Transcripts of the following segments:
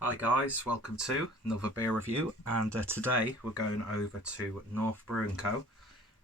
Hi guys, welcome to another beer review, and today we're going over to North Brewing Co.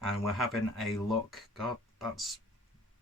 and we're having a look. God, that's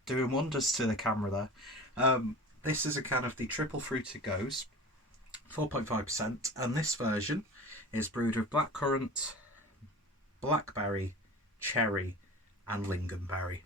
doing wonders to the camera there. This is a can of the triple fruited Gose, 4.5%, and this version is brewed with blackcurrant, blackberry, cherry, and lingonberry.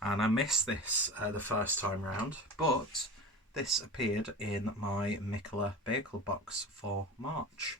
And I missed this the first time round, but this appeared in my Mikkeller Beer Club box for March.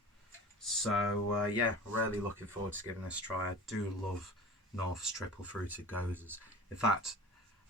So yeah, really looking forward to giving this a try. I do love North's triple fruited Goses. In fact,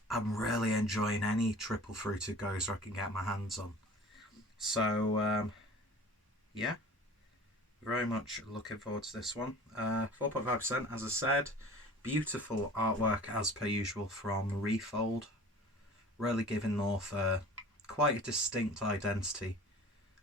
I'm really enjoying any triple fruited Gose I can get my hands on. So yeah, very much looking forward to this one. 4.5%, as I said. Beautiful artwork as per usual from Refold. Really giving North quite a distinct identity,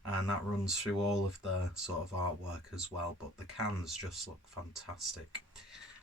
and that runs through all of the sort of artwork as well, but the cans just look fantastic.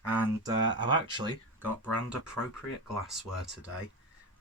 And I've actually got brand appropriate glassware today.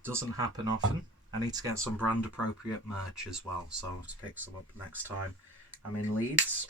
Doesn't happen often. I need to get some brand appropriate merch as well, so I'll have to pick some up next time I'm in Leeds.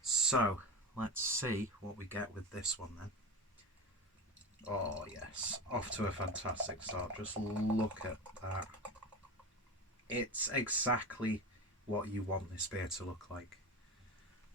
So let's see what we get with this one then. Oh yes, off to a fantastic start. Just look at that. It's exactly what you want this beer to look like.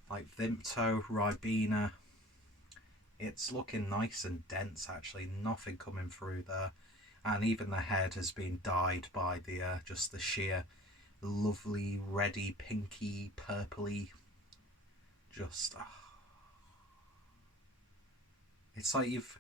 Like Vimto, Ribena. It's looking nice and dense actually, nothing coming through there. And even the head has been dyed by the just the sheer lovely reddy, pinky, purpley. Just it's like you've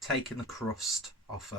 taken the crust off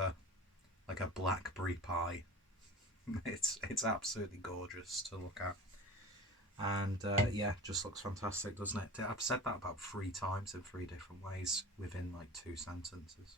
like a Blackberry pie. It's absolutely gorgeous to look at. And yeah, just looks fantastic, doesn't it? I've said that about 3 times in 3 different ways within like 2 sentences.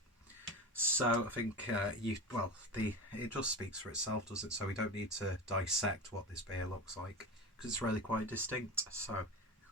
So I think it just speaks for itself, does it? So we don't need to dissect what this beer looks like because it's really quite distinct. So,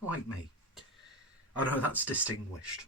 like me. Oh no, that's distinguished.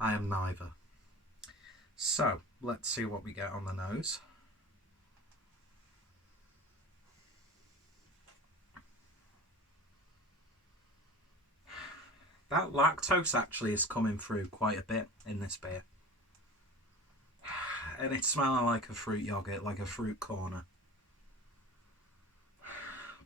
I am neither. So let's see what we get on the nose. That lactose actually is coming through quite a bit in this beer. And it's smelling like a fruit yogurt, like a fruit corner.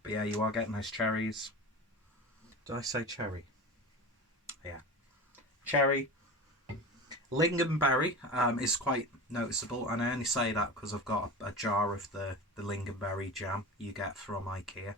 But yeah, you are getting those cherries. Did I say cherry? Yeah. Cherry. Lingonberry is quite noticeable, and I only say that because I've got a jar of the lingonberry jam you get from IKEA.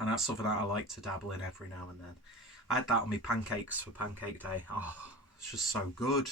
And that's something that I like to dabble in every now and then. I had that on my pancakes for pancake day. Oh, it's just so good.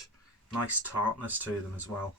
Nice tartness to them as well.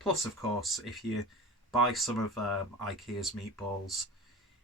Plus, of course, if you buy some of IKEA's meatballs,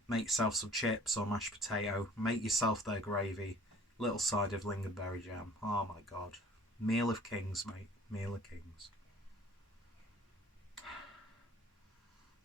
make yourself some chips or mashed potato, make yourself their gravy, little side of lingonberry jam. Oh my god. Meal of kings, mate. Meal of kings.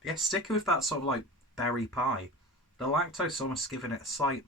Yeah, sticking with that sort of like berry pie. The lactose almost giving it a slight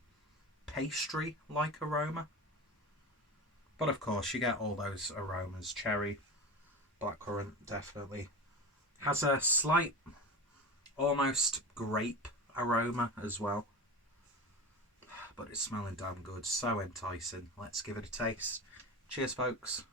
pastry-like aroma. But of course, you get all those aromas. Cherry, blackcurrant, definitely. Has a slight, almost grape aroma as well. But it's smelling damn good. So enticing. Let's give it a taste. Cheers, folks.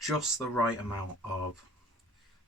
Just the right amount of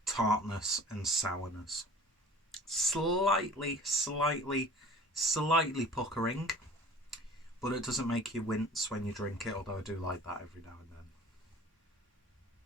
tartness and sourness. Slightly puckering, but it doesn't make you wince when you drink it, although I do like that every now and then.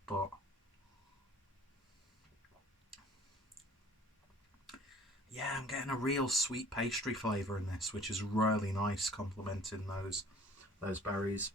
But yeah, I'm getting a real sweet pastry flavour in this, which is really nice, complementing those berries.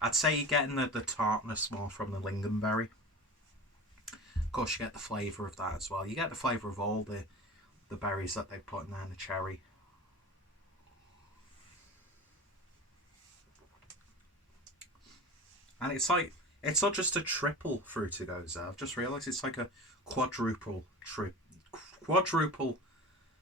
I'd say you're getting the tartness more from the lingonberry. Of course, you get the flavour of that as well. You get the flavour of all the berries that they put in there, and the cherry. And it's like, it's not just a triple fruited Gose. I've just realised it's like a quadruple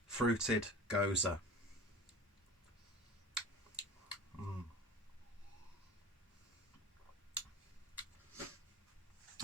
fruited Gose.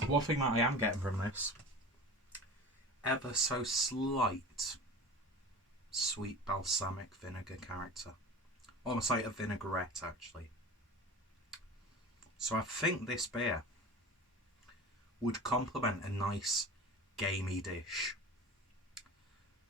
One thing that I am getting from this, ever so slight sweet balsamic vinegar character. Almost like a vinaigrette, actually. So I think this beer would complement a nice gamey dish.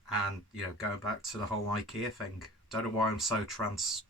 And, you know, going back to the whole IKEA thing, don't know why I'm so transfixed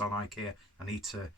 on IKEA. I need to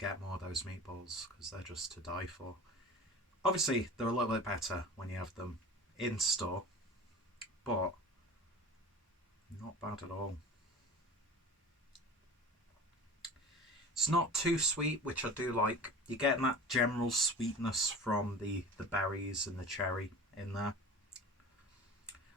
get more of those meatballs because they're just to die for. Obviously, they're a little bit better when you have them in store, but not bad at all. It's not too sweet, which I do like. You're getting that general sweetness from the berries and the cherry in there.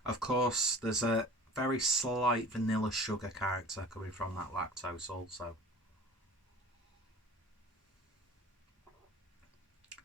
Of course, there's a very slight vanilla sugar character coming from that lactose also.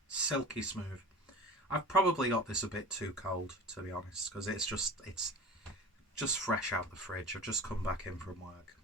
Silky smooth. I've probably got this a bit too cold, to be honest, because it's just fresh out the fridge. I've just come back in from work.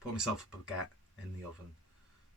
Put myself a baguette in the oven.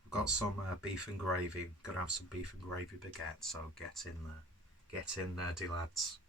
I've got some beef and gravy. Gonna have some beef and gravy baguette, so get in there. Get in there, de lads.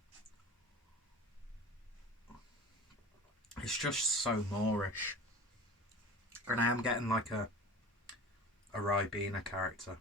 It's just so Moorish. And I am getting like a Ribena character.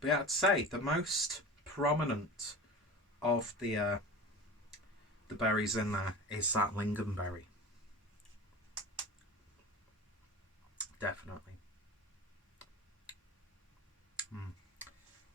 But yeah, I'd say the most prominent of the berries in there is that Lingonberry. Definitely.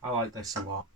I like this a lot.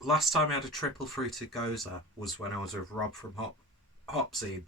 Last time I had a triple fruited Gose was when I was with Rob from Hopsy,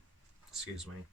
excuse me,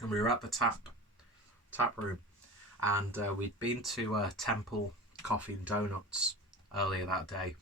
and we were at the tap room, and we'd been to Temple Coffee and Donuts earlier that day,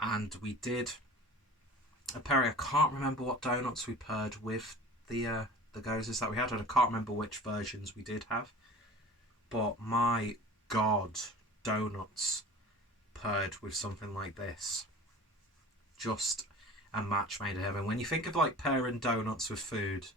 and we did a pairing. I can't remember what donuts we paired with the Goses that we had, and I can't remember which versions we did have, but my god, donuts paired with something like this, just a match made in heaven. When you think of like pairing donuts with food,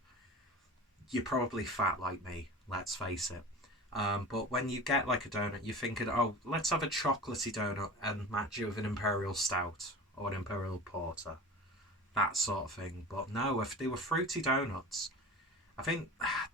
you're probably fat like me, let's face it. But when you get like a donut, you're thinking, oh, let's have a chocolatey donut and match it with an imperial stout or an imperial porter, that sort of thing. But no, if they were fruity donuts, I think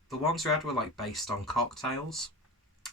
the ones we had were like based on cocktails.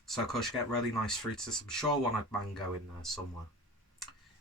So of course you get really nice fruitiness. I'm sure one had mango in there somewhere.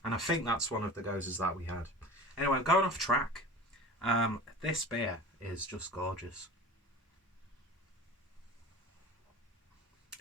And I think that's one of the Goses that we had. Anyway, going off track. This beer is just gorgeous.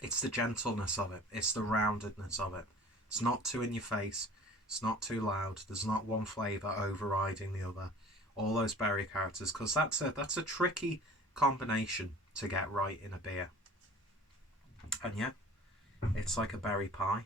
It's the gentleness of it. It's the roundedness of it. It's not too in your face. It's not too loud. There's not one flavour overriding the other. All those berry characters, because that's a tricky combination to get right in a beer. And yeah, it's like a berry pie,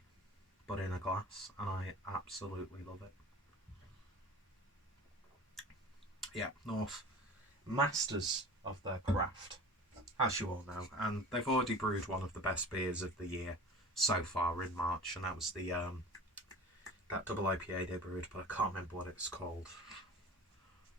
but in a glass, and I absolutely love it. Yeah, North, masters of their craft, as you all know, and they've already brewed one of the best beers of the year so far in March, and that was the that double IPA they brewed, but I can't remember what it was called.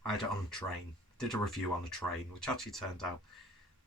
I had it on the train, did a review on the train, which actually turned out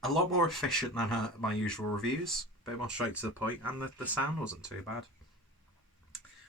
a lot more efficient than my usual reviews, a bit more straight to the point, and the sound wasn't too bad.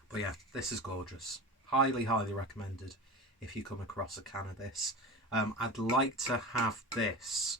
But yeah, this is gorgeous. Highly, highly recommended if you come across a can of this. I'd like to have this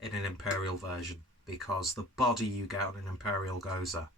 in an Imperial version, because the body you get on an Imperial Gose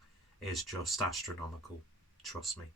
is just astronomical, trust me.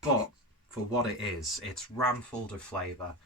But for what it is, it's ram-full of flavour,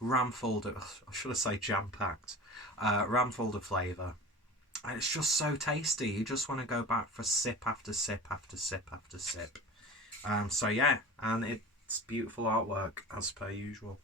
ram-full of, should I say jam-packed, ram-full of flavour, and it's just so tasty. You just want to go back for sip after sip after sip after sip. So yeah, and it's beautiful artwork as per usual.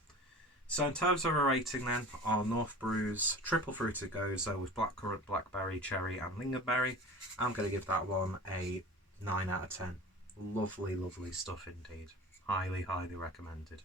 So in terms of a rating then, our North Brews triple fruited Gose with blackcurrant, blackberry, cherry and lingonberry, I'm going to give that one a 9 out of 10. Lovely, lovely stuff indeed. Highly, highly recommended.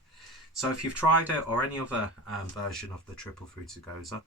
So if you've tried it or any other version of the triple fruited Gose,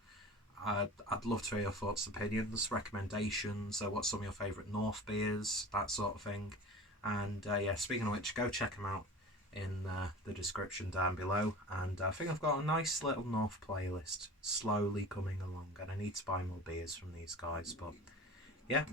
I'd love to hear your thoughts, opinions, recommendations, what's some of your favourite North beers, that sort of thing. And yeah, speaking of which, go check them out in the description down below. And I think I've got a nice little North playlist slowly coming along, and I need to buy more beers from these guys. But yeah,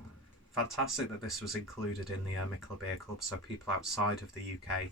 fantastic that this was included in the Mikkeller Beer Club, so people outside of the UK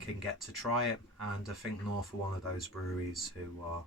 can get to try it. And I think North are one of those breweries who are,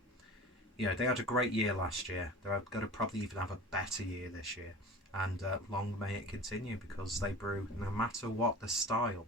they had a great year last year. They're going to probably even have a better year this year. And long may it continue, because they brew, no matter what the style,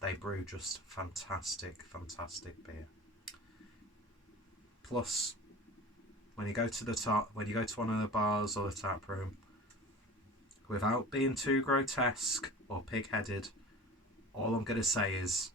they brew just fantastic, fantastic beer. Plus, when you go to one of the bars or the tap room, without being too grotesque or pig-headed, all I'm going to say is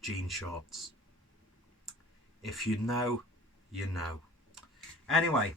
jean shorts. If you know, you know. Anyway,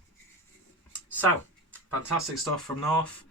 so fantastic stuff from North.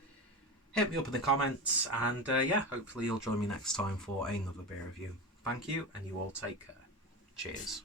Hit me up in the comments, and hopefully you'll join me next time for another beer review. Thank you, and you all take care. Cheers.